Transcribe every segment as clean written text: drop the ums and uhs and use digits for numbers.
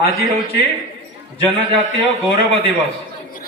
आज हूँ जनजातीय गौरव दिवस।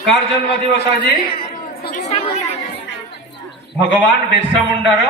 कार जन्म दिवस आज? भगवान बिरसा मुंडार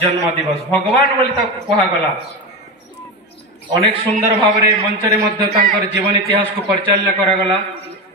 जन्म दिवस। भगवान बोली कहगला। अनेक सुंदर भाव में मंचरे मध्य जीवन इतिहास को परिचालना करागला।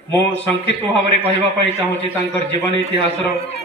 मो संक्षिप्त भाव में कहवाई चाहूँगी जीवन इतिहास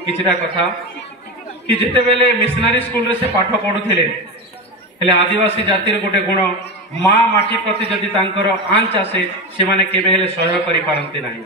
किछिटा कथा कि जिते बेले मिशनरी स्कूल रे से पाठ पढ़ुथिले हेले आदिवासी जातिर गोटे गुण माँ माटी प्रति जदि तांकर आंच आसे से माने केबे हेले सहयोग करि पारंती नाही।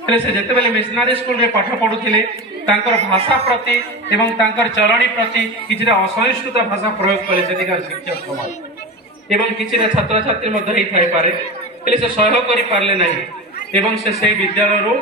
हेले से जेते बेले मिशनरी स्कूल रे पाठ पढ़ुथिले तांकर भाषा प्रति एवं तांकर चलणी प्रति किछिटा असहिष्णुत भाषा प्रयोग कले सेदिकार शिक्षक समाज एवं किछिटा छात्र छात्री मध्ये ही थाई पारे हेले से सहयोग करि पारले नाही एवं से विद्यालय रो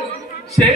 से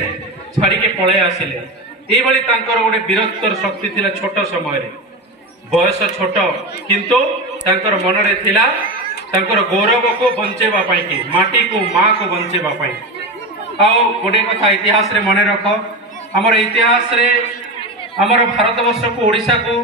छाड़ी के पळे आसिले। एभली तांकर गोटे वीरत्वर शक्ति थिला। छोट समय रे बयस छोट किंतु तांकर मन रे थिला तांकर गौरव को बंचेबा पाई के माटी को माँ को बंचेबा पाई। आउ गोटे कथा इतिहास रे मने रख हमर इतिहास रे हमर भारत वर्ष को ओडिशा को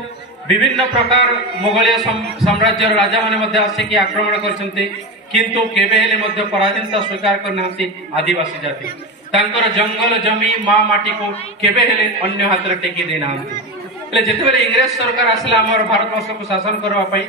विभिन्न प्रकार मुगलिया साम्राज्य राजा माने मध्ये आसिकी आक्रमण करछन्ते किंतु केबे हेले मध्ये पराधीनता स्वीकार करनांती आदिवासी जाति। तांकर जंगल जमी माँ माटी को केबे हेले अन्य हाथ रे टेकी देना हेले जेते बेले इंग्रेज सरकार आसला हमर भारत वर्ष को शासन करबा पई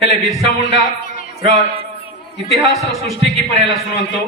हेले बिरसा मुंडा रो इतिहास रो सृष्टि की परेला सुनंतो।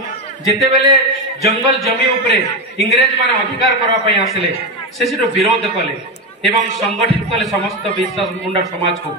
जेते बेले जंगल जमी उपरे इंग्रेज माने अधिकार करबा पई आसले से सिरो विरोध कले एवं संगठित कले समस्त बिरसा मुंडा समाज को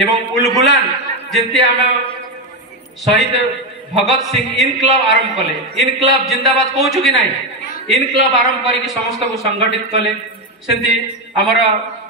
एवं उलगुलान जेते हम शहीद भगत सिंह इनक्लाब आरंभ कले। इनक्लाब जिंदाबाद कहूँ कि ना इनक्लाब आरंभ करके समस्त को संगठित कले। सेंती आमर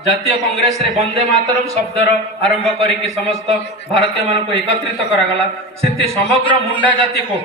जातीय कांग्रेस रे वंदे मातरम शब्दर आरंभ करके समस्त भारतीय मान को एकत्रित करागला। सेंती समग्र मुंडा जाति को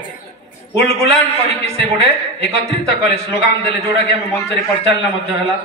उलगुलान करके से गोटे एकत्रित कले स्लोगान देले जोड़ा कि हम मंच रे परिचालना मध्य हला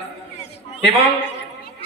एवं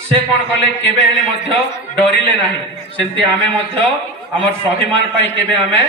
से कौन कले केबे हेले मध्य डरिले नाही। सेंती आमे मध्य हमर स्वाभिमान पाई केबे आमे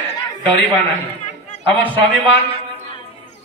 डरिबा नाही। हमर स्वाभिमान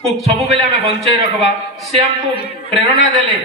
को सब बेले आमे बंचै रखबा से हमको प्रेरणा देले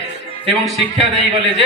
एवं शिक्षा देई गले जे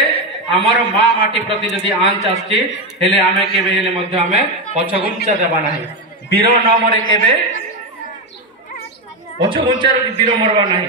हमर माँ माटी प्रति जदि आंच आछी हेले आमे केबे हेले मध्य आमे पछगुंचा देबा नाही। वीर न मरे केबे पछगुंचार वीर मरबा नाही।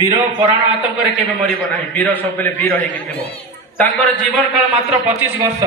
वीर पराण आतंक रे केबे मरिबा नाही। वीर सब बेले वीर हे के थेबो। तांकर जीवन काल मात्र 25 वर्ष।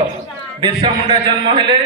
बिरसा मुंडा जन्म हेले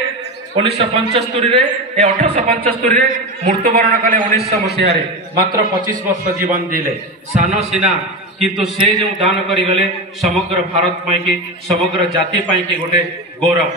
1975 रे 1875 रे मृत्युवरण कले 1900 मसीह रे मात्र 25 वर्ष जीवन दिले। सान सीना किंतु से जो दान करी गले समग्र भारत पाई के समग्र जाति पाई के गोटे गौरव।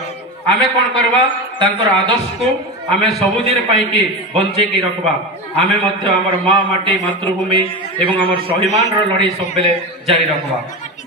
आमे कौन करबा तांकर आदर्श को आमे सबुदिन पाई के बंचे के रखबा। आमे मध्य हमर माँ माटी मातृभूमि एवं हमर स्वाभिमान रो लड़ाई सब बेले जारी रखबा।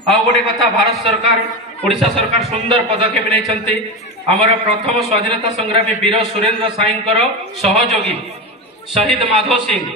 आ गोटे कथा भारत सरकार ओडिशा सरकार सुंदर पदक्षेप नै आमर प्रथम स्वाधीनता संग्रामी वीर सुरेंद्र साईंकर सहयोगी शहीद माधव सिंह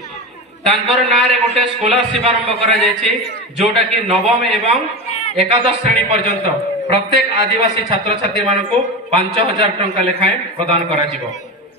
तांकर ना रे गोटे स्कॉलरशिप आरंभ करा जायछि जोटा कि नवम एवं एकादश श्रेणी पर्यंत प्रत्येक आदिवासी छात्र छात्री मान को 5000 टंका लेखाएं प्रदान करा जिवो।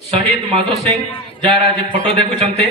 शहीद माधव सिंह जार आज फोटो देखुचंते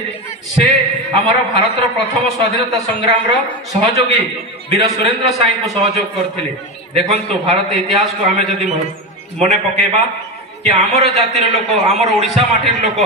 से आमर भारत प्रथम स्वाधीनता संग्राम रो सहयोगी वीर सुरेंद्र साई को सहयोग करथिले। देखंतु भारत इतिहास को आमे जदि मने पकेबा कि आमर जातिर लोक आमर ओडिशा माटीर लोक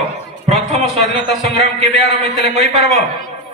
प्रथम स्वाधीनता संग्राम केबे आरंभ होइतले कहि पारबो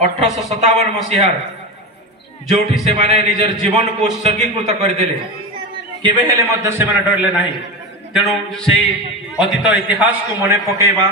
1857 मसीहा जोठी से माने निजर जीवन को उत्सर्गीकृत कर देले केबे हेले मध्य से माने डरले नाही। तेणु से अतीत इतिहास को मने पकेबा।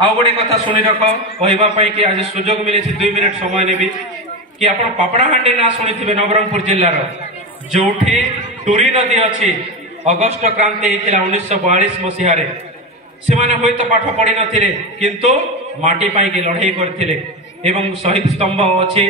आउ गोटे कथा सुनि रख कहबा पई कि आज सुजोग मिले 2 मिनिट समय नेबी कि आपण पापड़ाहांडी ना सुनिथिबे नवरंगपुर जिल्ला रो जोठी टूरी नदी अछि। अगस्त क्रांति होता 1942 मसीह से तो पाठ पढ़ी नथिले किंतु माटी पाई के लड़ाई करथिले एवं शहीद स्तंभ अच्छे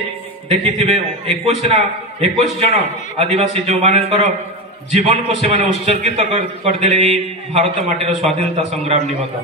देखिथिबे 21 जन आदिवासी जो मानकर जीवन को से उत्सर्गित करदेले भारत माटीर स्वाधीनता संग्राम निमित्त।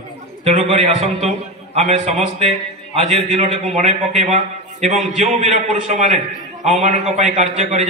तेणुक आसतु आमे समस्ते आज दिन को मन पकेबा एवं जो वीर पुरुष माने आम मान कार्य कर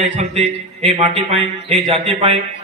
माटी ए जाति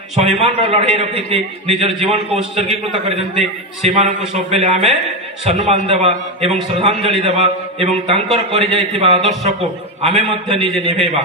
स्वाभिमान लड़ाई रखी निजर जीवन को उत्सर्गीकृत कर सब बेले आमे सम्मान देवा एवं श्रद्धांजलि देवा एवं तांकर कर आदर्श को आमे मध्य निजे निभेबा।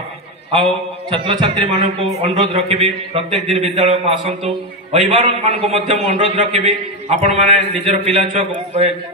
आओ छात्र छात्री मान को अनुरोध रखी प्रत्येक दिन विद्यालय को आसतु अभिभावक मान को अनुरोध रखी आपण मैंने निजर पिला छुआ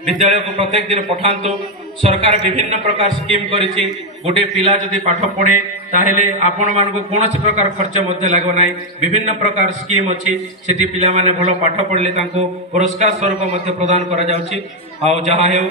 विद्यालय को प्रत्येक दिन पठातु सरकार विभिन्न प्रकार स्कीम करिछि गोटे पिला जदि पाठ पढ़े ताहेले आपण मान को कौन प्रकार खर्च मध्य लागो ना विभिन्न प्रकार स्कीम अच्छी सेठी पिला माने भलो पाठ पढ़ले तांको पुरस्कार स्वरूप मध्य प्रदान करा जाउछि आउ जहा हेउ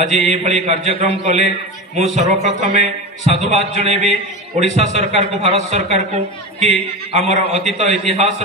आज ये कार्यक्रम कले मु सर्वप्रथम साधुवाद जनइबी ओडिशा सरकार को भारत सरकार को कि आमर अतीत इतिहास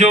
जो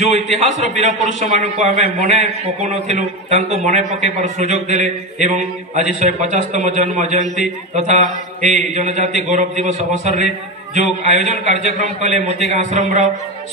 जो इतिहास वीर पुरुष मान को आम मन पकाउनु तांको मन पकेबार सुजोग देले एवं आज 150तम जन्म जयंती तथा ए जनजाति गौरव दिवस अवसर रे जो आयोजन कार्यक्रम कले मोतिगा आश्रम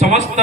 समस्त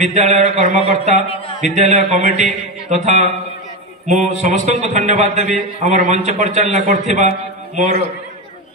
विद्यालय कर्मकर्ता विद्यालय कमिटी तथा मु समस्त को धन्यवाद देवी आमर मंच परिचालना करथिबा मोर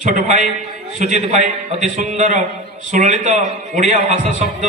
छोट भाई सुजित भाई अति सुंदर सुललित ओडिया भाषा शब्द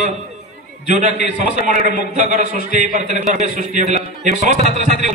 जोटा कि समस्त मन मुग्धकर सृष्टि हो पारे सृष्टि होला एवं समस्त छात्र छात्री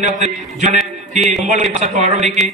जने कि कम्बल भाषा तो आरंभ की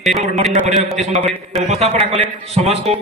उपस्थापना कले समस्त को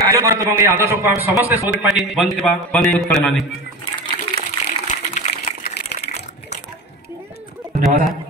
आयोजन करते आदर्श को हम समस्त धन्यवाद।